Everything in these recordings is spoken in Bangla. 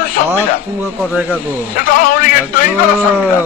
কোন সংবিধান? এটা আওয়ামী লীগের তৈরি করা সংবিধান,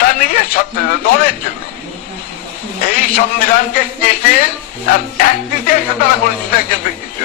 তার নিজের স্বার্থে, দলের জন্য। এই সংবিধানকে কেটে আর এক তৃতীয়াংশ তারা পরিচিত একজন ব্যক্তিত্ব,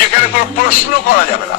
যেখানে কোনো প্রশ্ন করা যাবে না,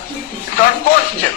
কারণ কোশ্চেন।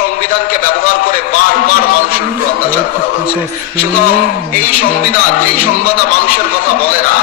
সংবিধানকে ব্যবহার করে বারবার মানুষের উপর অত্যাচার করা হচ্ছে। সুতরাং এই সংবিধান যেই সংবিধান মানুষের কথা বলে না,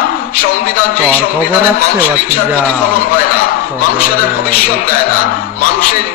সংবিধান যেই সংবিধানে মানুষের ইচ্ছার প্রতিফলন হয় না, মানুষের ভবিষ্যৎ দেয় না, মানুষের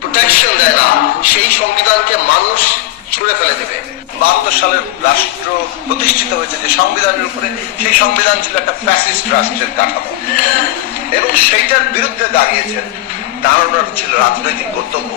প্রোটেকশন দেয় না, সেই সংবিধানকে মানুষ ছুঁড়ে ফেলে দেবে। 72 সালের রাষ্ট্র প্রতিষ্ঠিত হয়েছে যে সংবিধানের উপরে, সেই সংবিধান ছিল একটা ফ্যাসিস্ট রাষ্ট্রের কাঠামো, এবং সেইটার বিরুদ্ধে দাঁড়িয়েছেন। দাঁড়ানোর ছিল রাজনৈতিক কর্তব্য।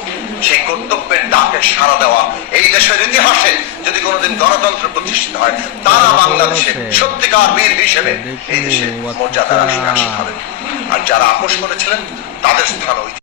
সেই কর্তব্যের ডাকে সাড়া দেওয়া এই দেশের ইতিহাসে যদি কোনোদিন গণতন্ত্র প্রতিষ্ঠিত হয়, তারা বাংলাদেশে সত্যিকার বীর হিসেবে এই দেশে মর্যাদার আসনে আসীন হবেন। আর যারা আপোষ করেছিলেন তাদের স্থান